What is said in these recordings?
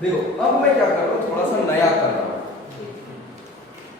देखो अब मैं क्या कर रहा हूँ, थोड़ा सा नया कर रहा हूँ।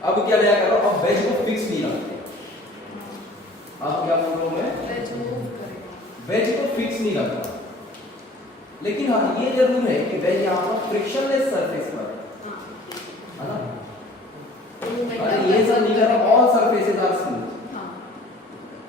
अब क्या नया कर रहा हूँ, अब वेज को फिक्स नहीं रखते। अब क्या बोल रहा हूँ मैं, वेज को फिक्स नहीं रखता, लेकिन हाँ ये जरूर है कि वेज यहाँ पर फ्रिक्शनलेस सरफेस पर है ना। अरे ये सब नहीं कर रहा, all surfaces are smooth,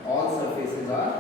all surfaces are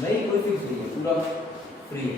नहीं, कोई फिक्स नहीं है, पूरा फ्री है।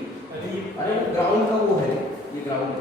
अरे ग्राउंड का वो है, ये ग्राउंड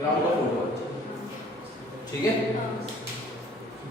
का फोटो, ठीक है।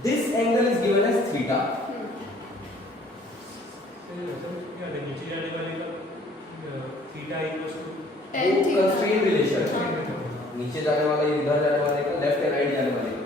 This angle is given as theta. नीचे जाने वाले का theta equals to constraint relation, नीचे जाने वाला ये इधर जाने वाले का, लेफ्ट एंड राइट जाने वाले का,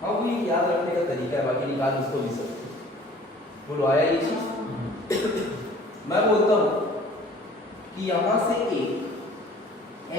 हाँ वो याद रखने का तरीका है, बाकी निकाल उसको भी सकते। बोलो आया ये चीज। मैं बोलता हूँ कि यहाँ से एक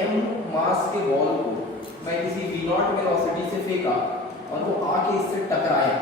m मास के बॉल को मैं किसी v0 वेलोसिटी से फेंका और वो आके इससे टकराया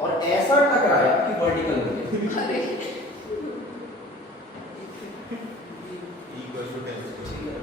और ऐसा टकराया कि वर्टिकल हो गया।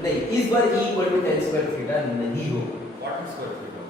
नहीं, इस बार E = tan स्क्वायर थीटा नहीं होगा। What is square theta?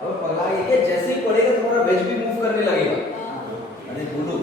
अब पगला ये क्या, जैसे ही पड़ेगा तुम्हारा वेज भी मूव करने लगेगा। अरे बोलो,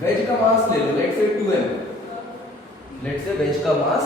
वेज का मास ले लो, let's say 2m, let's say veg का मास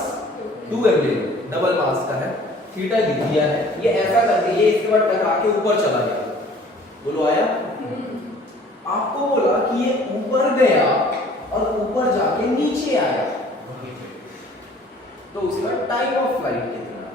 2m ले लो, डबल मास का है, थीटा गिर दिया है, ये ऐसा करके ये इसके बाद टकरा के ऊपर चला गया। बोलो आया? आपको बोला कि ये ऊपर गया और ऊपर जाके नीचे आया, तो उसका टाइम ऑफ फ्लाइट कितना?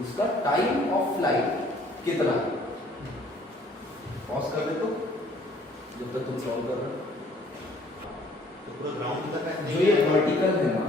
उसका टाइम ऑफ फ्लाइट कितना? पॉज कर दे तो जब तक तुम सॉल्व कर रहे हो। तो पूरा ग्राउंड तक जो ये वर्टिकल है ना,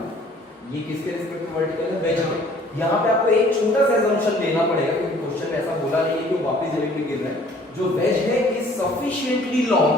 ये किसके रिस्पेक्ट में वर्टिकल है? वेज के। यहाँ पे आपको एक छोटा सा assumption लेना पड़ेगा, क्योंकि क्वेश्चन में ऐसा बोला नहीं है कि वो वापस जमीन में गिर रहा है। जो वेज है इज सफिशिएंटली लॉन्ग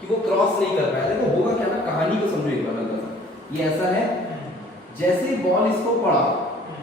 कि वो क्रॉस नहीं कर पाया। देखो होगा क्या ना, कहानी को समझो एक बार हल्का सा। ये ऐसा है, जैसे बॉल इसको पड़ा,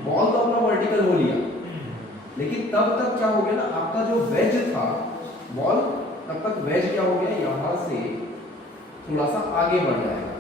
बॉल तो अपना वर्टिकल हो लिया, लेकिन तब तक क्या हो गया ना, आपका जो वेज था बॉल, तब तक वेज क्या हो गया, यहाँ से थोड़ा सा आगे बढ़ जाएगा।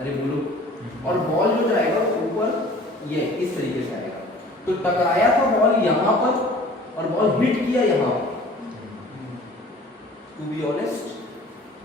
अरे बोलो, और बॉल जो जाएगा ऊपर ये इस तरीके से आएगा। तो टकराया था बॉल यहाँ पर और बॉल हिट किया यहाँ पर। टू बी ऑनेस्ट,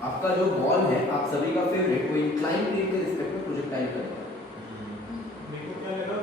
आपका जो बॉल है, आप सभी का फेवरेट, वो इंक्लाइन प्लेन के रिस्पेक्ट में प्रोजेक्टाइल करेगा। मेरे को क्या लगा,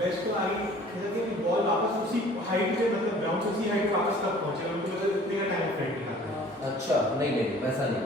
वेस्ट को आगे खींचा के बॉल वापस उसी हाइट पे, मतलब ग्राउंड से उसी हाइट वापस कब पहुंचेगा, उनको मतलब इतने का टाइम फ्रेंड निकाला। अच्छा नहीं वैसा नहीं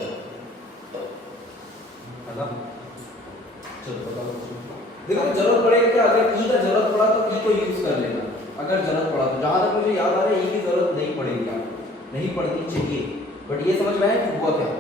है ना। चलो बताओ, देखो जरूरत पड़ेगा क्या, अगर ई का जरूरत पड़ा तो ई को यूज कर लेना, अगर जरूरत पड़ा तो। जहां तक मुझे याद आ रहा है ई की जरूरत नहीं पड़ेगी, आपको नहीं पड़नी चाहिए, बट ये समझ में आया कि हुआ क्या।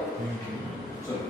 चलो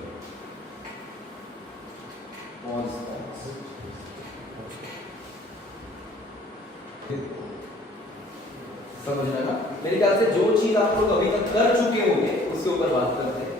समझ रहे ना। मेरे ख्याल से जो चीज आप लोग अभी तक कर चुके होंगे उसके ऊपर बात करते हैं।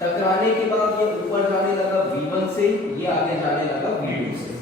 टकराने के बाद ये ऊपर जाने लगा v1 से, ये आगे जाने लगा v2 से।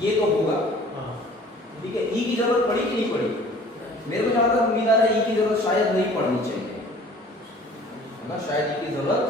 ये तो होगा, ठीक है। ई की जरूरत पड़ी कि नहीं पड़ी? मेरे को जहां तक उम्मीद आ रहा है ई की जरूरत शायद नहीं पड़नी चाहिए, है ना, शायद ई की जरूरत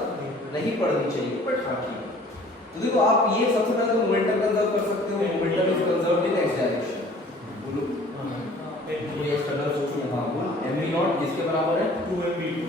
नहीं पड़नी चाहिए, बट हाँ ठीक है। तो देखो आप ये सबसे पहले तो मोमेंटम कंजर्व कर सकते हो, momentum is conserved in x direction. बोलो कोई एक्सटर्नल सोर्स में, हाँ बोल mv0 किसके बराबर है? 2mv2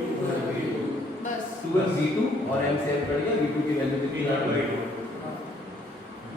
बस 2mv2 और m से m कट गया, v2 की वैल्यू कितनी आ गई?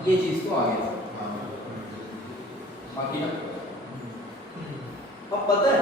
ये चीज तो आ गया। बाकी ना अब पता है,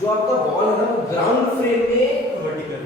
जो आपका बॉल है ना वो ग्राउंड फ्रेम में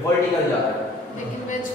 वर्टिकल जा रहा है, लेकिन वेज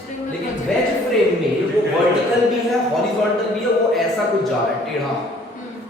फ्रेम में वो वर्टिकल भी है, हॉरिजॉन्टल भी है, वो ऐसा कुछ जा रहा है टेढ़ा,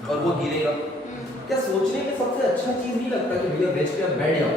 और वो गिरेगा। क्या सोचने में सबसे अच्छा चीज नहीं लगता कि भैया वेज पे आप बैठ जाओ,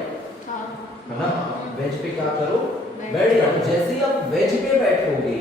है ना, वेज पे क्या करो, बैठ जाओ। जैसे ही आप वेज पे बैठोगे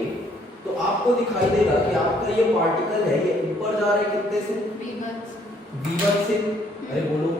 तो आपको दिखाई देगा कि आपका ये पार्टिकल है, ये ऊपर जा रहे कितने से? v1 से। अरे बोलो,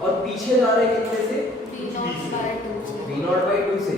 और पीछे जा रहे कितने से? v0/2 से।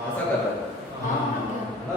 ऐसा कर रहा है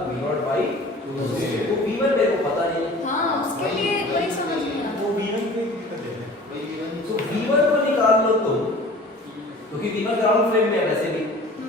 v0/2 से। तो v1 मेरे को पता नहीं है, हाँ उसके लिए वही समझ नहीं आता। वो v1 पे दिक्कत है, तो v1 को निकाल लो तो क्योंकि v1 ग्राउंड फ्रेम में है वैसे भी,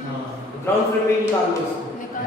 हां तो ग्राउंड फ्रेम में ही निकाल लो इसको।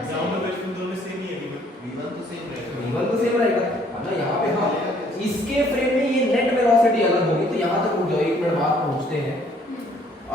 ग्राउंड और बेस दोनों में सेम ही है v1 तो सेम रहेगा, v1 तो सेम रहेगा है ना। यहाँ पे हाँ इसके फ्रेम में ये नेट वेलोसिटी अलग होगी, तो यहाँ तक रुक जाओ, एक मिनट बाद पहुँचते हैं।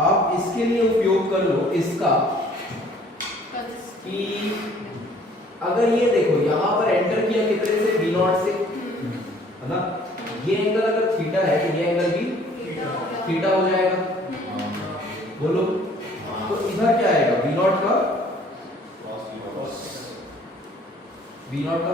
आप इसके लिए उपयोग कर लो इसका कि अगर ये देखो यहाँ पर एंटर किया कितने से, v0 से, है ना। ये एंगल अगर थीटा है तो ये एंगल भी थीटा हो जाएगा, बोलो। तो इधर क्या आएगा, v0 का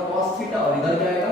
cos थीटा, और इधर क्या आएगा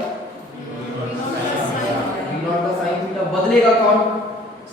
v0 का sin थीटा। बदलेगा कौन,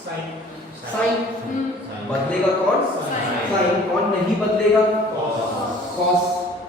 साइन। बदलेगा कौन, साइन। कौन नहीं बदलेगा, cos।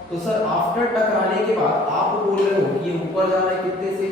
तो सर आफ्टर टकराने के बाद आप बोल रहे हो कि ये ऊपर जा रहा है कितने से,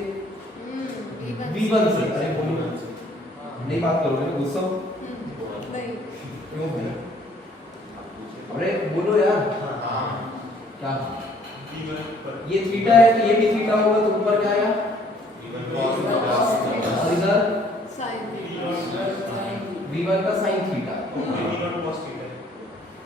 v1 से। अरे बोलो, नहीं बात करोगे ना, गुस्सा क्यों भाई, अरे बोलो यार। क्या ये थीटा है तो ये भी थीटा होगा, तो ऊपर क्या आएगा, और इधर v1 का sin थीटा,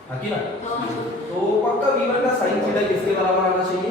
हाँ कि ना। तो पक्का v1 का sin थीटा किसके बराबर आना चाहिए,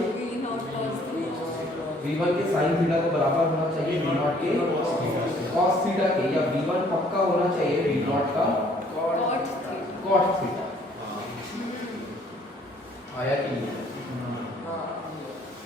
v1 के sin थीटा को बराबर होना चाहिए v0 के cos थीटा के, या v1 पक्का होना चाहिए v0 का cot थीटा। आया कि नहीं,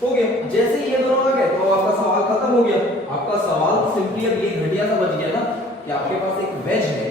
हो गया। जैसे ये दोनों आ गए तो आपका सवाल खत्म हो गया। आपका सवाल सिंपली अब ये घटिया समझ गया ना कि आपके पास एक वेज है,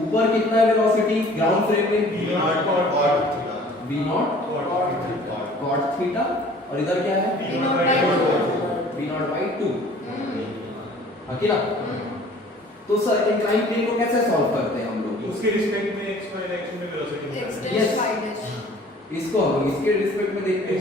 ऊपर कितना है वेलोसिटी ग्राउंड फ्रेम में, v0 cot थीटा, और इधर क्या है v0/2, हाँ कि ना। तो सर इंक्लाइन प्लेन को कैसे सॉल्व करते हैं हम लोग, उसके रिस्पेक्ट में x y डायरेक्शन में वेलोसिटी Yes. इसको हम लोग इसके रिस्पेक्ट में देखते हैं,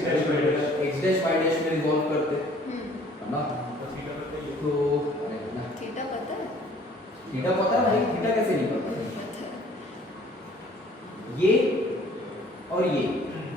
x डैश y डैश में रिवॉल्व करते हैं, है ना। तो अरे ना थीटा पता है, थीटा पता है भाई, थीटा कैसे नहीं पता, ये और ये,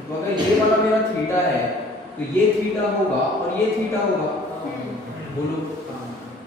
तो अगर ये वाला मेरा थीटा है तो ये थीटा होगा और ये थीटा होगा, बोलो।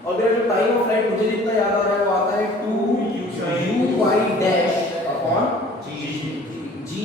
और मेरा जो टाइम ऑफ फ्लाइट मुझे जितना याद आ रहा है वो आता है 2u y dash upon g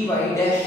y dash,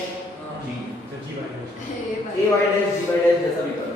a y dash g y dash, जैसा भी कर लो,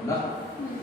है ना।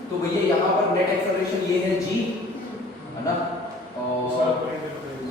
तो भैया यहाँ पर नेट एक्सेलरेशन ये है g, है ना, और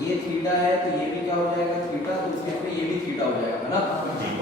ये थीटा है तो ये भी क्या हो जाएगा थीटा, तो उसके पे ये भी थीटा हो जाएगा, है ना।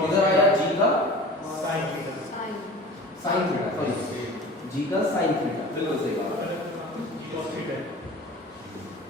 इधर आया g का sin थीटा, सॉरी g का sin थीटा, बिल्कुल सही बात।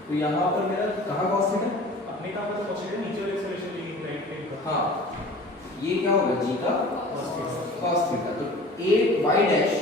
तो यहाँ पर मेरा कहाँ cos थीटा, अपने का पर cos थीटा नीचे वाले एक्सेलरेशन लेकिन राइट प्लेन का, हाँ ये क्या होगा g का cos थीटा। तो a y डैश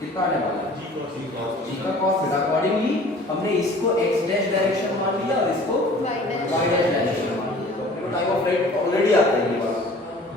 कितना आने वाला है, g का cos थीटा। अकॉर्डिंगली हमने इसको x डैश डायरेक्शन मान लिया और इसको y डैश डायरेक्शन मान लिया। तो अपने को टाइम ऑफ फ्लाइट ऑलरेडी आता है ये बात,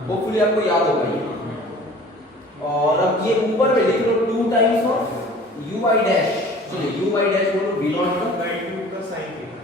होपफुली आपको याद होगा ये। और अब ये ऊपर में लिख लो 2 times of u y dash, चलिए u y डैश बोलो v0 का sin theta,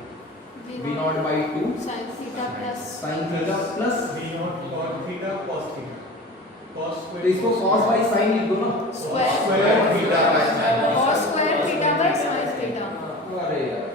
v0/2 sin theta plus sin theta plus v0 cot theta cos theta, cos तो स्क्वायर इसको cos बाय sin लिख दो ना, square theta by sin, cos square theta by sin theta. अरे यार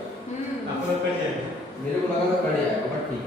आपको कट जाएगा, मेरे को लगा था कट जाएगा, बट ठीक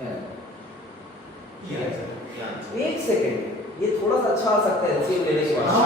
है। ये है सर। एक सेकंड, ये थोड़ा सा अच्छा आ सकता है एलसीएम लेने के बाद। हाँ,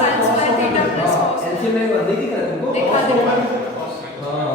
sin square theta plus cos LCM लेने के बाद नहीं दिख रहा है तुमको, देखा देखा हाँ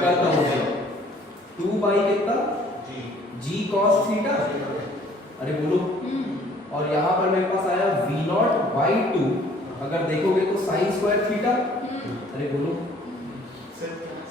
करता हूँ 2 बाई कितना g cos थीटा, अरे बोलो। और यहाँ पर मेरे पास आया v0/2, अगर देखोगे तो sin स्क्वायर थीटा, अरे बोलो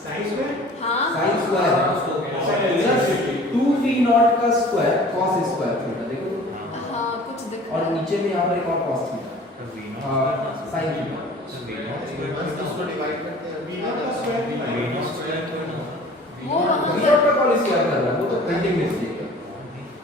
sin स्क्वायर हाँ sin स्क्वायर प्लस 2v0 का स्क्वायर cos स्क्वायर थीटा, देखो। हाँ कुछ दिख और नीचे में यहाँ पर एक और cos थीटा, sin थीटा। इसको डिवाइड करते हैं, v0 का स्क्वायर वो वहाँ v0 का कॉल स्क्वायर कर रहा है, वो तो प्रिंटिंग मिस्टेक है,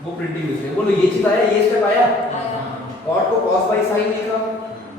वो प्रिंटिंग मिस्टेक। बोलो ये चीज आया, ये स्टेप आया। आया cot को cos बाय sin लिखा,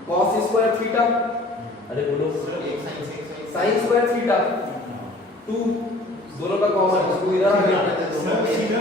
cos स्क्वायर थीटा, अरे बोलो एक sin से एक sin स्क्वायर थीटा 2, दोनों का कॉमन 2 इधर आ गया। सर सीधा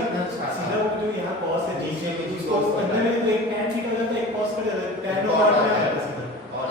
वो जो यहाँ cos है g से जिसको अंदर में तो एक tan थीटा हो जाता है, एक cos कट जाता है, tan और cot में आ जाता है सीधा। और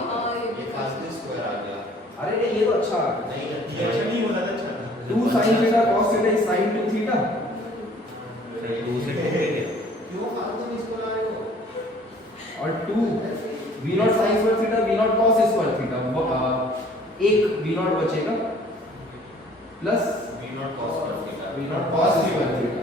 ये फास्ट स्क्वायर आ गया, अरे नहीं ये तो अच्छा आ गया। नहीं ये अच्छा नहीं हो जाता, अच्छा 2 sin theta cos theta is sin 2 theta, दो से क्यों फालतू में इसको ला रहे हो? और 2 v not sin square theta v not cos square theta एक v नॉट बचेगा plus V not cos square theta v not cos square theta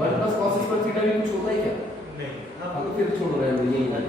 1 plus cos square theta भी कुछ होता है क्या? नहीं हाँ तो फिर छोड़ रहे हो यही है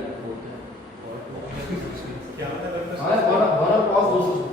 क्या मतलब हाँ वन cos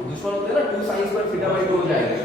दूसरा होता है ना 2 sin स्क्वायर थीटा बाई 2 हो जाएगा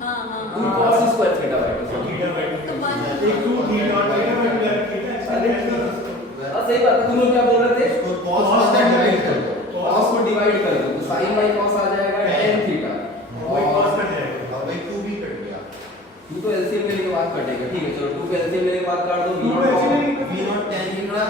हाँ हाँ 2 cos square theta by 2 theta by तो वन एक 2 थीटा बाई थीटा अरे हाँ सही बात है तुम लोग क्या बोल रहे थे इसको cos से डिवाइड कर दो cos को डिवाइड कर दो तो sin बाई cos आ जाएगा tan थीटा वही cos कट जाएगा अब एक 2 भी कट गया तू तो एलसीएम लेने के बाद कटेगा ठीक है चलो 2 को एलसीएम लेने के बाद काट दो to LCM V naught tan theta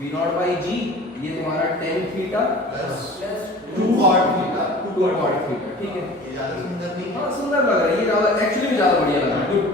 v naught by g ये तुम्हारा tan theta plus plus 2 cot theta 2 cot theta ठीक है ये ज्यादा सुंदर नहीं हाँ है सुंदर लग रहा है ये ज्यादा एक्चुअली ज्यादा बढ़िया लग रहा है गुड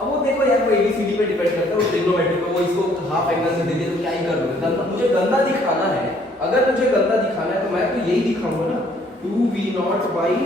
अब वो देखो यार वो एबीसीडी पे डिपेंड करता है वो ट्रिग्नोमेट्री पे वो इसको हाफ एंगल से दे दे तो क्या ही कर लोगे गंदा मुझे गंदा दिखाना है अगर मुझे गंदा दिखाना है तो मैं तो यही दिखाऊंगा ना 2v not by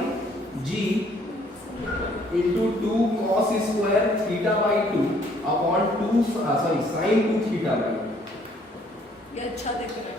g into 2 cos square theta by 2 upon 2 sorry sin 2 theta by 2 ये अच्छा दिख रहा है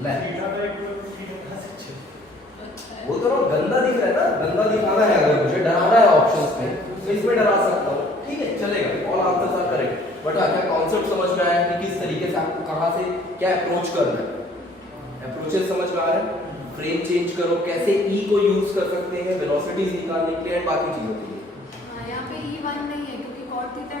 ले थीटा बाई 2 थीटा से अच्छा है वो तो गंदा दिख रहा है ना गंदा दिखाना है अगर मुझे डराना है ऑप्शंस में तो इसमें डरा सकता हूँ ठीक है चलेगा all answers are correct but क्या कॉन्सेप्ट समझ में आया कि किस तरीके से आपको कहाँ से क्या अप्रोच करना है अप्रोचेस समझ में आ रहा है फ्रेम चेंज करो कैसे ई को यूज कर सकते हैं वेलोसिटीज निकालने के लिए एंड बाकी चीजों के लिए हाँ यहाँ पे E1 नहीं है क्योंकि cot थीटा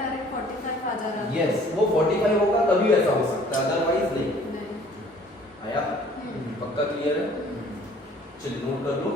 डायरेक्ट 45 आ जा रहा है यस वो 45 होगा तभी ऐसा हो सकता है अदरवाइज नहीं नहीं आया पक्का क्लियर है चलिए नोट कर लो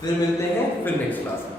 फिर मिलते हैं फिर नेक्स्ट क्लास में